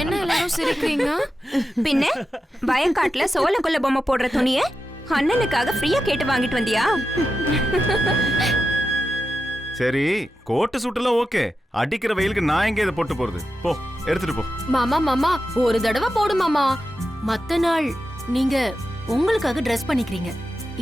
என்ன எல்லாரும் சிரிக்கிறீங்க? பின்ன வயக்காட்டுல சோளக்குள்ள பொம்மை போடுற துணிய அண்ணனுக்காக ஃப்ரீயா கேட்டு வாங்கிட்டு வந்தியா? சரி, கோட்டு சூட்டெல்லாம் ஓகே. அடிக்கிற வெயிலுக்கு நான் எங்க இதை போட்டு போறது? போ, எடுத்துட்டு போ. மாமா மாமா ஒரு தடவை போடு மாமா. மத்த நாள் நீங்க உங்களுக்காக ட்ரெஸ் பண்ணிக்கிறீங்க.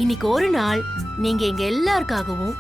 இன்னைக்கு ஒரு நாள் நீங்க எங்க எல்லாருக்காகவும்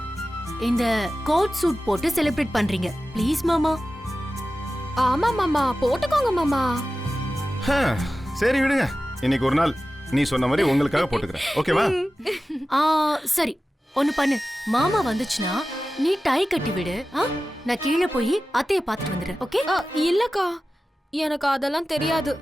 இந்த கோட் சூட் போட்டு செலிப்ரேட் பண்றீங்க. ப்ளீஸ் மாமா. ஆமா மாமா, போட்டுக்கோங்க மாமா. சரி விடுங்க, இன்னைக்கு ஒரு நாள் நீ சொன்ன மாதிரி உங்களுக்காக போட்டுக்கிறேன். ஓகேவா? சரி, ஒன்னு பண்ணு. மாமா வந்துச்சுன்னா நீ டை கட்டி விடு. நான் கீழே போய் அத்தைய பாத்துட்டு வந்துடுறேன். ஓகே? இல்லக்கா, எனக்கு அதெல்லாம் தெரியாது.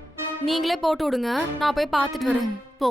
நீங்களே போட்டு விடுங்க, நான் போய் பாத்துட்டு வரேன். போ.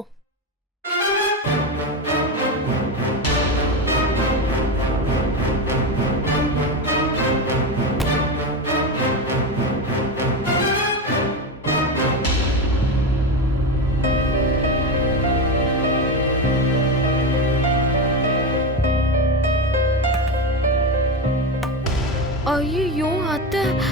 ஐயோ அத்தை,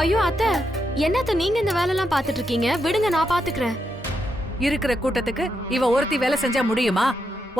ஐயோ அத்தை, என்னத்த நீங்க இந்த வேலையெல்லாம் பாத்துட்டு இருக்கீங்க? விடுங்க, நான் பாத்துக்கிறேன். இருக்கிற கூட்டத்துக்கு இவ ஒருத்தி வேலை செஞ்சா முடியுமா?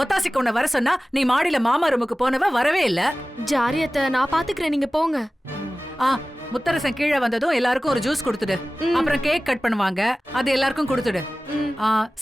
ஒத்தாசிக்கு உன்னை வர சொன்னா நீ மாடியில மாமா ரூமுக்கு போனவ வரவே இல்ல. ஜாரியத்தை நான் பாத்துக்கிறேன், நீங்க போங்க. முத்தரசன் கீழே வந்ததும் எல்லாருக்கும் ஒரு ஜூஸ் கொடுத்துடு. அப்புறம் கேக் கட் பண்ணுவாங்க, அது எல்லாருக்கும் கொடுத்துடு.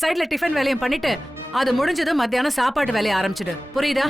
சைடுல டிஃபன் வேலையும் பண்ணிட்டு அது முடிஞ்சதும் மத்தியானம் சாப்பாட்டு வேலையை ஆரம்பிச்சுடு. புரியுதா?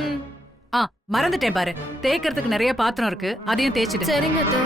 மறந்துட்டேன் பாரு, தேய்க்கிறதுக்கு நிறைய பாத்திரம் இருக்கு, அதையும் தேய்ச்சிடு. சரிங்க அத்தை.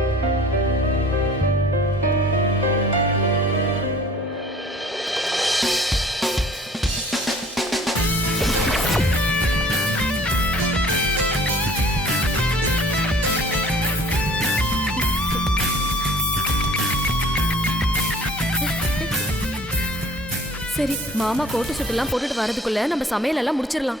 சரி, மாமா கோட்டு சுட்டெல்லாம் போட்டுட்டு வரதுக்குள்ள நம்ம சமையல் எல்லாம் முடிச்சிடலாம்.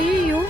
ஐயோ,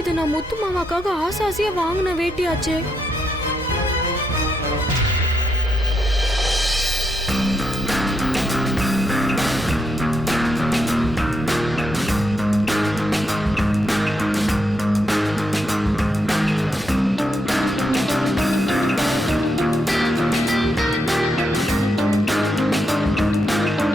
இது நான் முத்து மாமாக்காக ஆசாசியா வாங்கின வேட்டியாச்சே.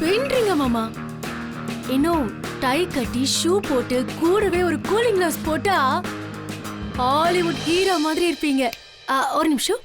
பெயிண்ட்ரிங்க மாமா. இன்னும் டை கட்டி ஷூ போட்டு கூடவே ஒரு கூலிங் கிளாஸ் போட்டா ஹாலிவுட் ஹீரோ மாதிரி இருப்பீங்க. ஒரு நிமிஷம்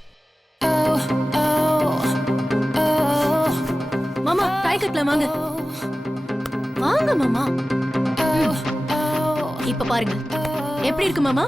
மாமா, டை கட்டலாம் வாங்க. வாங்க மாமா. இப்ப பாருங்க எப்படி இருக்கு மாமா?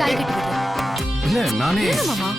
டை கட்டி இல்ல நானே மாமா.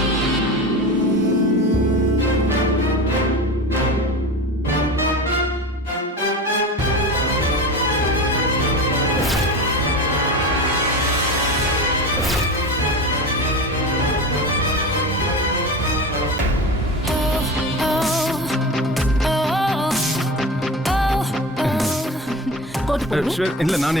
இல்ல நானே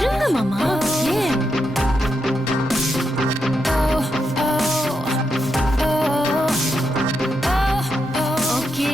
இருங்க மாமா. ஏன்? ஓகே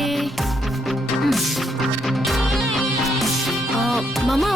மாமா,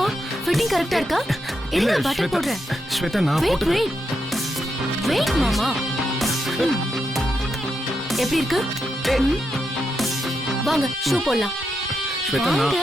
ஃபிட்டிங் கரெக்ட்டா இருக்கா? இல்ல பட்டன் போடுறேன். ஸ்வேதா, நான் போட்டுறேன். வெயிட் மாமா. எப்படி இருக்கு? வாங்க ஷூ போடலாம். ஸ்வேதா, வாங்க.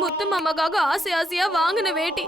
முத்து மாமாக்காக ஆசையா வாங்கின வேட்டி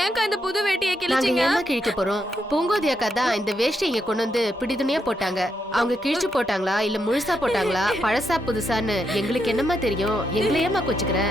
ஏன்க்கா இந்த புது வேட்டியை கிழிச்சீங்க? நாங்க கிழிக்க போறோம். பூங்கோதி அக்கா தான் இந்த வேஷ்டி இங்க கொண்டு வந்து பிடிதுணியா போட்டாங்க. அவங்க கிழிச்சு போட்டாங்களா இல்ல முழுசா போட்டாங்களா, பழசா புதுசான்னு எங்களுக்கு என்னமா தெரியும்? எங்களையேமா கொச்சுக்கிற?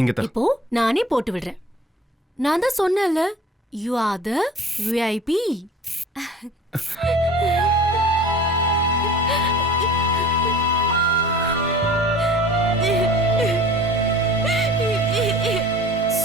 இங்க தான். இப்போ நானே போட்டு விடுறேன். நான் தான் சொன்னேன்ல, you are the VIP.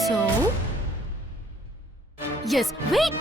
So, yes, wait.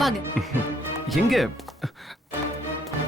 வாங்க. எங்க?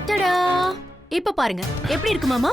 டடா. இப்ப பாருங்க எப்படி இருக்கு மாமா?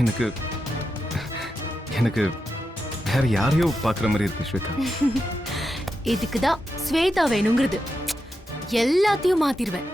எனக்கு எனக்கு வேற யாரையோ பாக்குற மாதிரி இருக்கு ஸ்வேதா. இதுக்கு தான் ஸ்வேதா வேணுங்கிறது. எல்லாத்தையும் மாத்திடுவேன்.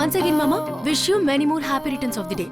Once again, Mama, wish you many more happy returns of the day.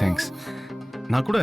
Thanks. நான் கூட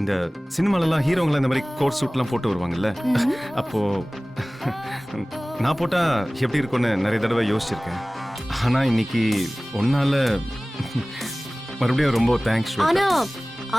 இந்த சினிமாலலாம் ஹீரோங்களாம் இந்த மாதிரி கோட் சூட்லாம் போட்டு வருவாங்கல்ல, அப்போ நான் போட்டா எப்படி இருக்கும்னு நிறைய தடவை யோசிச்சிருக்கேன். ஆனா இன்னைக்கு ஒன்னால மறுபடியும் ரொம்ப தேங்க்ஸ். ஆனா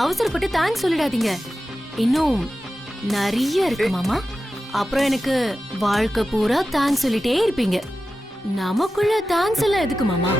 அவசரப்பட்டு தேங்க்ஸ் சொல்லிடாதீங்க. இன்னும் நிறைய இருக்கு மாமா. அப்புறம் எனக்கு வாழ்க்கை பூரா தேங்க்ஸ் சொல்லிட்டே இருப்பீங்க. நமக்குள்ள தேங்க்ஸ் எல்லாம் எதுக்கு மாமா?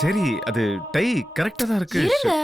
சரி, அது டை கரெக்டா தான் இருக்கு. இருங்க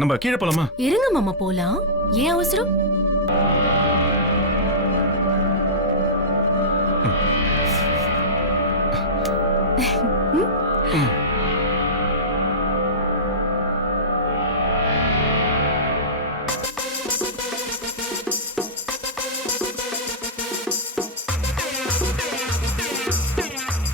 நம்ம கீழே போலாமா? இருங்க மாமா, போலாம். ஏன் அவசரம்?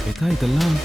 ஸ்வேதா, இதெல்லாம்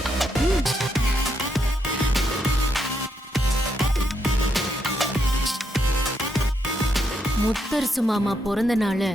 முத்தரசு மாமா பிறந்த நாள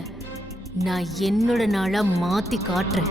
நான் என்னோட நாளா மாத்தி காட்டுறேன்.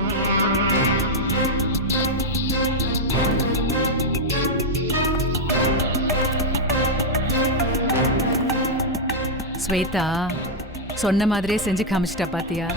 ஸ்வேதா சொன்ன மாதிரியே செஞ்சு காமிச்சிட்டா பாத்தியா?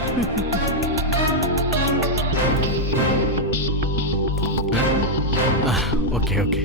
Okay okay.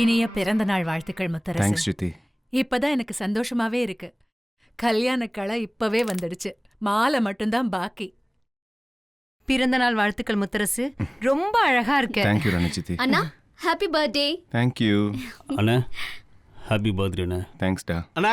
இனிய பிறந்த நாள் வாழ்த்துக்கள் முத்தரசு. தேங்க்ஸ் ஜிதி. இப்பதான் எனக்கு சந்தோஷமாவே இருக்கு. கல்யாண களை இப்பவே வந்துடுச்சு. மாலை மட்டும்தான் பாக்கி. பிறந்த நாள் வாழ்த்துக்கள் முத்தரசு. ரொம்ப அழகா இருக்க. தேங்க் யூ ரணஜிதி. அண்ணா ஹாப்பி பர்த்டே. Thank you. அண்ணா ஹாப்பி பர்த்டேண்ணா. தேங்க்ஸ் டா. அண்ணா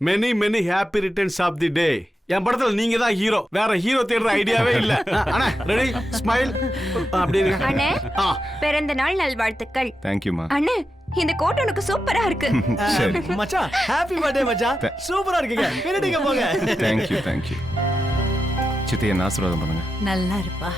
many many happy returns of the day. என் படத்துல நீங்க தான் ஹீரோ, வேற ஹீரோ தேடுற ஐடியாவே இல்ல. அண்ணா ரெடி ஸ்மைல் அப்படிங்க. அண்ணே பிறந்த நாள் நல்வாழ்த்துக்கள். தேங்க் யூ மா. அண்ணே இந்த கோட் உனக்கு சூப்பரா இருக்கு. சரி மச்சான் ஹாப்பி பர்த்டே மச்சான். சூப்பரா இருக்கீங்க. பின்னாடிங்க போங்க. Thank you thank you. சித்தி என்ன ஆசீர்வாதம் பண்ணுங்க. நல்லா இருப்பா.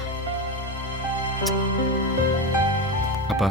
அப்பா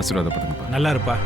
ஆசீர்வாதப்படுங்கப்பா. நல்லா இருப்பா.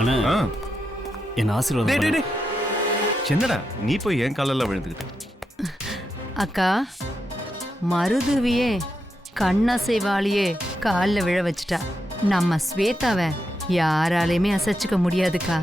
அண்ணா ஆ, என்ன ஆசீர்வாதம் டேய், டேய், பண்ணுங்க. டேய். என்னடா நீ போய் என் காலெல்லாம் விழுந்துக்கிட்டு? அக்கா மருதுவியே கண்ணசைவாளியே காலில் விழ வச்சுட்டா. நம்ம ஸ்வேதாவை யாராலையுமே அசைச்சுக்க முடியாதுக்கா.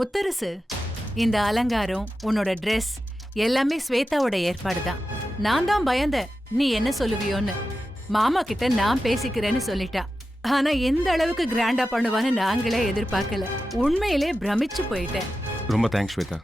முத்தரசு, இந்த அலங்காரம், உன்னோட ட்ரெஸ் எல்லாமே ஸ்வேதாவோட ஏற்பாடு தான். நான் தான் பயந்தேன் நீ என்ன சொல்லுவியோன்னு. மாமா கிட்ட நான் பேசிக்கிறேன்னு சொல்லிட்டா. ஆனா எந்த அளவுக்கு கிராண்டா பண்ணுவான்னு நாங்களே எதிர்பார்க்கல. உண்மையிலே பிரமிச்சு போயிட்டேன். ரொம்ப தேங்க்ஸ் ஸ்வேதா.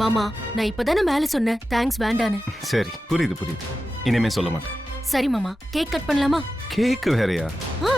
மாமா நான் இப்பதானே மேல சொன்னேன் தேங்க்ஸ் வேண்டான்னு. சரி புரியுது புரியுது, இனிமே சொல்ல மாட்டேன். சரி மாமா கேக் கட் பண்ணலாமா? கேக் வேறயா? ஆ.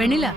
வெண்ணிலா,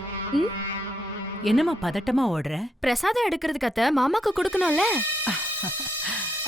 என்னம்மா பதட்டமா ஓடுற? பிரசாதம் எடுக்கிறதுக்கு அத்தை மாமாக்கு கொடுக்கணும்ல.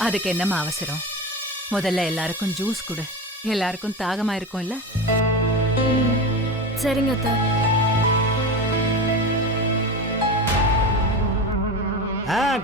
அதுக்கு என்னம்மா அவசரம்? முதல்ல எல்லாருக்கும் ஜூஸ் கொடு. எல்லாருக்கும் தாகமா இருக்கும் இல்ல? சரிங்க அத்தை.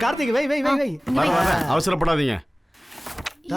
கார்த்திக் வை வை வை வை. வரேன், அவசரப்படாதீங்க.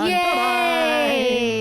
ஏய்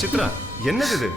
சித்ரா, என்னது இது?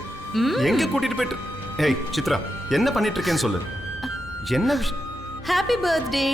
எங்க கூட்டிட்டு போயிட்டு? ஏய் சித்ரா, என்ன பண்ணிட்டு இருக்கேன்னு சொல்லு. என்ன விஷயம்? Happy birthday.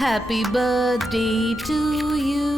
Happy birthday to you.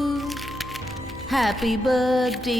Happy birthday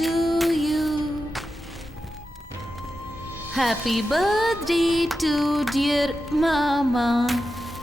to you. Happy birthday to dear மாமா.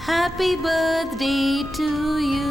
Happy birthday to you.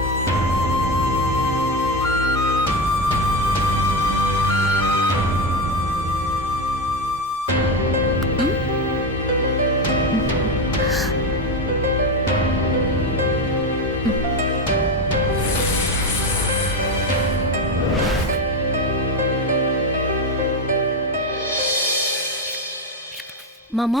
மாமா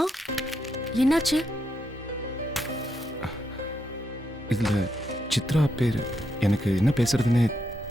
என்னாச்சு? இதுல சித்ரா பேரு எனக்கு என்ன பேசுறதுன்னே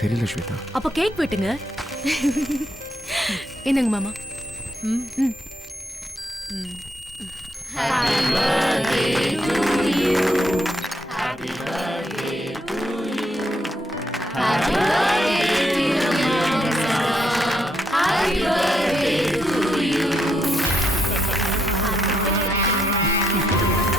தெரியல ஸ்வேதா. அப்ப கேக் வெட்டுங்க. என்னங்க மாமா?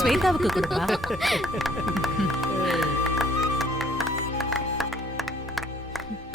ஸ்வேதாவுக்கு கொடுப்பா.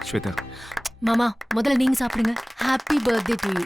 ஸ்வேதா, மாமா முதல்ல நீங்க சாப்பிடுங்க. Happy birthday to you.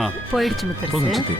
ஆ போயிடுச்சு போதும் முத்தரசு. சித்தி.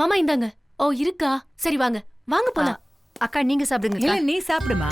மாமா இந்தாங்க. ஓ இருக்கா? சரி வாங்க வாங்க போலாம். அக்கா நீங்க சாப்பிடுங்க. இல்ல நீ சாப்பிடுமா.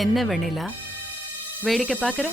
என்ன வெண்ணிலா வேடிக்கை பாக்குற?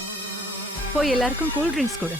போய் எல்லாருக்கும் கூல் ட்ரிங்க்ஸ் கொடு.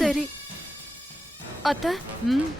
சரி அத்தை,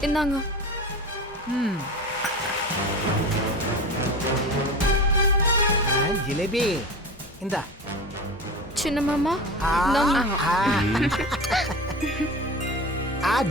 இந்தாங்க. ஜிலேபி இந்தா. சின்ன மாமா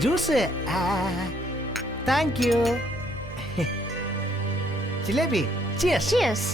juice. Thank you. Jalebi cheers. Cheers.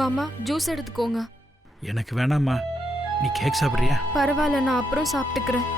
மாமா ஜூஸ் எடுத்துக்கோங்க. எனக்கு வேணாம்மா, நீ கேக் சாப்பிடுறியா? பரவாயில்ல, நான் அப்புறம் சாப்பிட்டுக்கிறேன்.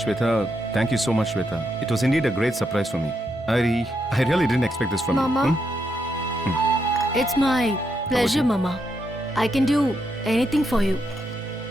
Shweta, thank you so much, Shweta. It was indeed a great surprise for me. I really didn't expect this from Mama. you. It's my pleasure, Mama. I can do anything for you.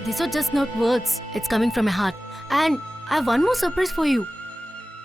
These are just not words. It's coming from my heart. And I have one more surprise for you.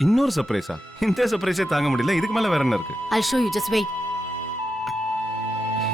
இன்னொரு சர்ப்ரைஸா? இந்த சர்ப்ரைஸே தாங்க முடியல. இதுக்கு மேல வேற என்ன இருக்கு? I'll show you. Just wait.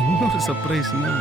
இன்னொரு சர்ப்ரைஸ்னா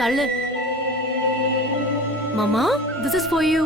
Talle. Mama, this is for you.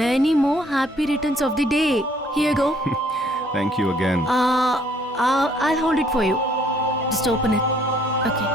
Many more happy returns of the day. Here you go. thank you again. I'll hold it for you. Just open it. Okay.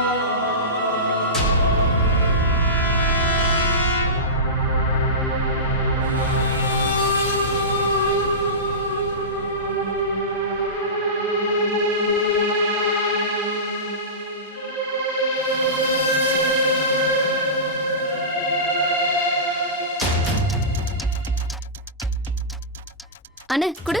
அண்ணே குடு.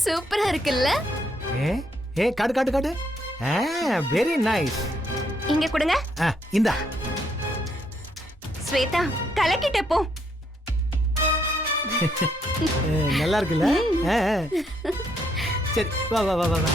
சூப்பரா இருக்குல்ல? ஏ காட்டு காட்டு காட்டு. Very nice. இங்க கொடுங்க. இந்தா. ஸ்வேதா கலக்கிட்ட போ. நல்லா இருக்குல்ல? சரி வா வா வா வா வா.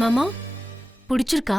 மாமா, பிடிச்சிருக்கா?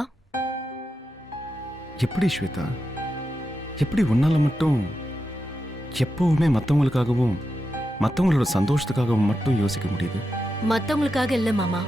எப்படி ஸ்வேதா, எப்படி உன்னால மட்டும் எப்பவுமே மத்தவங்களுக்காகவும் மத்தவங்களோட சந்தோஷத்துக்காகவும் மட்டும் யோசிக்க முடியுது? மத்தவங்களுக்காக இல்ல மாமா,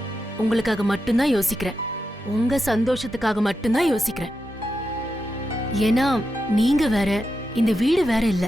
உங்களுக்காக மட்டும்தான் யோசிக்கிறேன். உங்க சந்தோஷத்துக்காக மட்டும்தான் யோசிக்கிறேன். ஏன்னா நீங்க வேற, இந்த வீடு வேற இல்ல.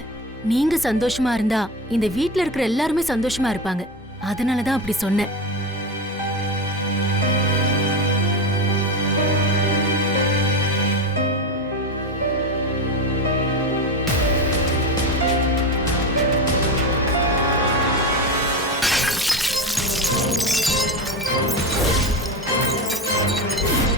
நீங்க சந்தோஷமா இருந்தா இந்த வீட்ல இருக்கிற எல்லாருமே சந்தோஷமா இருப்பாங்க. அதனாலதான் அப்படி சொன்னேன்.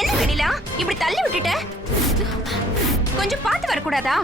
என்ன வெண்ணிலா இப்படி தள்ளி விட்டுட்ட? கொஞ்சம் பார்த்து வரக்கூடாதா?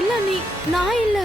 இல்ல நீ, நான் இல்ல.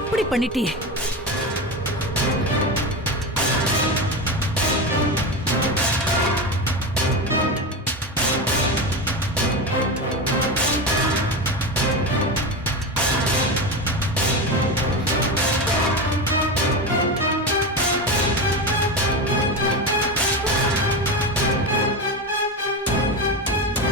இப்படி பண்ணிட்டியே.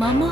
மாமா,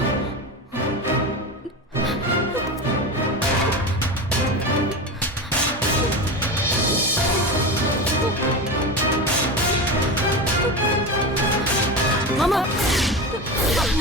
மாமா,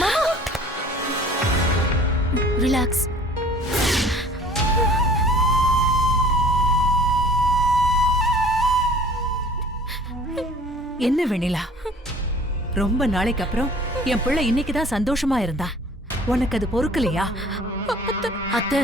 மாமா, ரிலாக்ஸ். என்ன வெண்ணிலா, ரொம்ப நாளைக்கு அப்புறம் என் பிள்ளை இன்னைக்குதான் சந்தோஷமா இருந்தா. உனக்கு அது பொறுக்கலையா? அத்தை,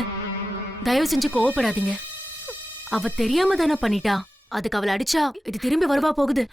தயவு செஞ்சு கோவப்படாதீங்க. அவ தெரியாம தானே பண்ணிட்டா. அதுக்கு அவளை அடிச்சா இது திரும்பி வருவா போகுது.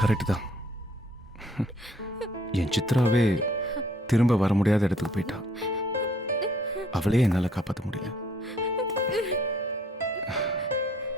கரெக்ட் தான். என் சித்ராவே திரும்ப வர முடியாத இடத்துக்கு போயிட்டா. அவளே என்னால காப்பாற்ற முடியல.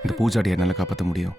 இந்த பூஜாடி என்னால காப்பாற்ற முடியும்.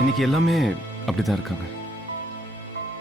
இன்னைக்கு எல்லாமே அப்படிதான் இருக்காங்க.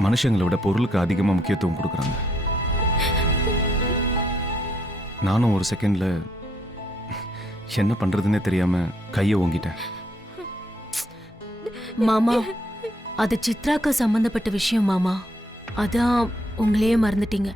மனுஷங்களை விட பொருளுக்கு அதிகமா முக்கியத்துவம் கொடுக்குறாங்க. நானும் ஒரு செகண்ட்ல என்ன பண்றதுன்னே தெரியாம கையை ஓங்கிட்டேன். மாமா அது சித்ராக்கு சம்பந்தப்பட்ட விஷயம் மாமா. அதான் உங்களையே மறந்துட்டீங்க.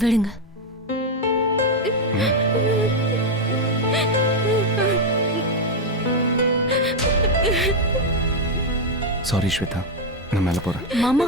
விடுங்க. சாரி ஸ்வேதா, நான் மேல போறேன். மாமா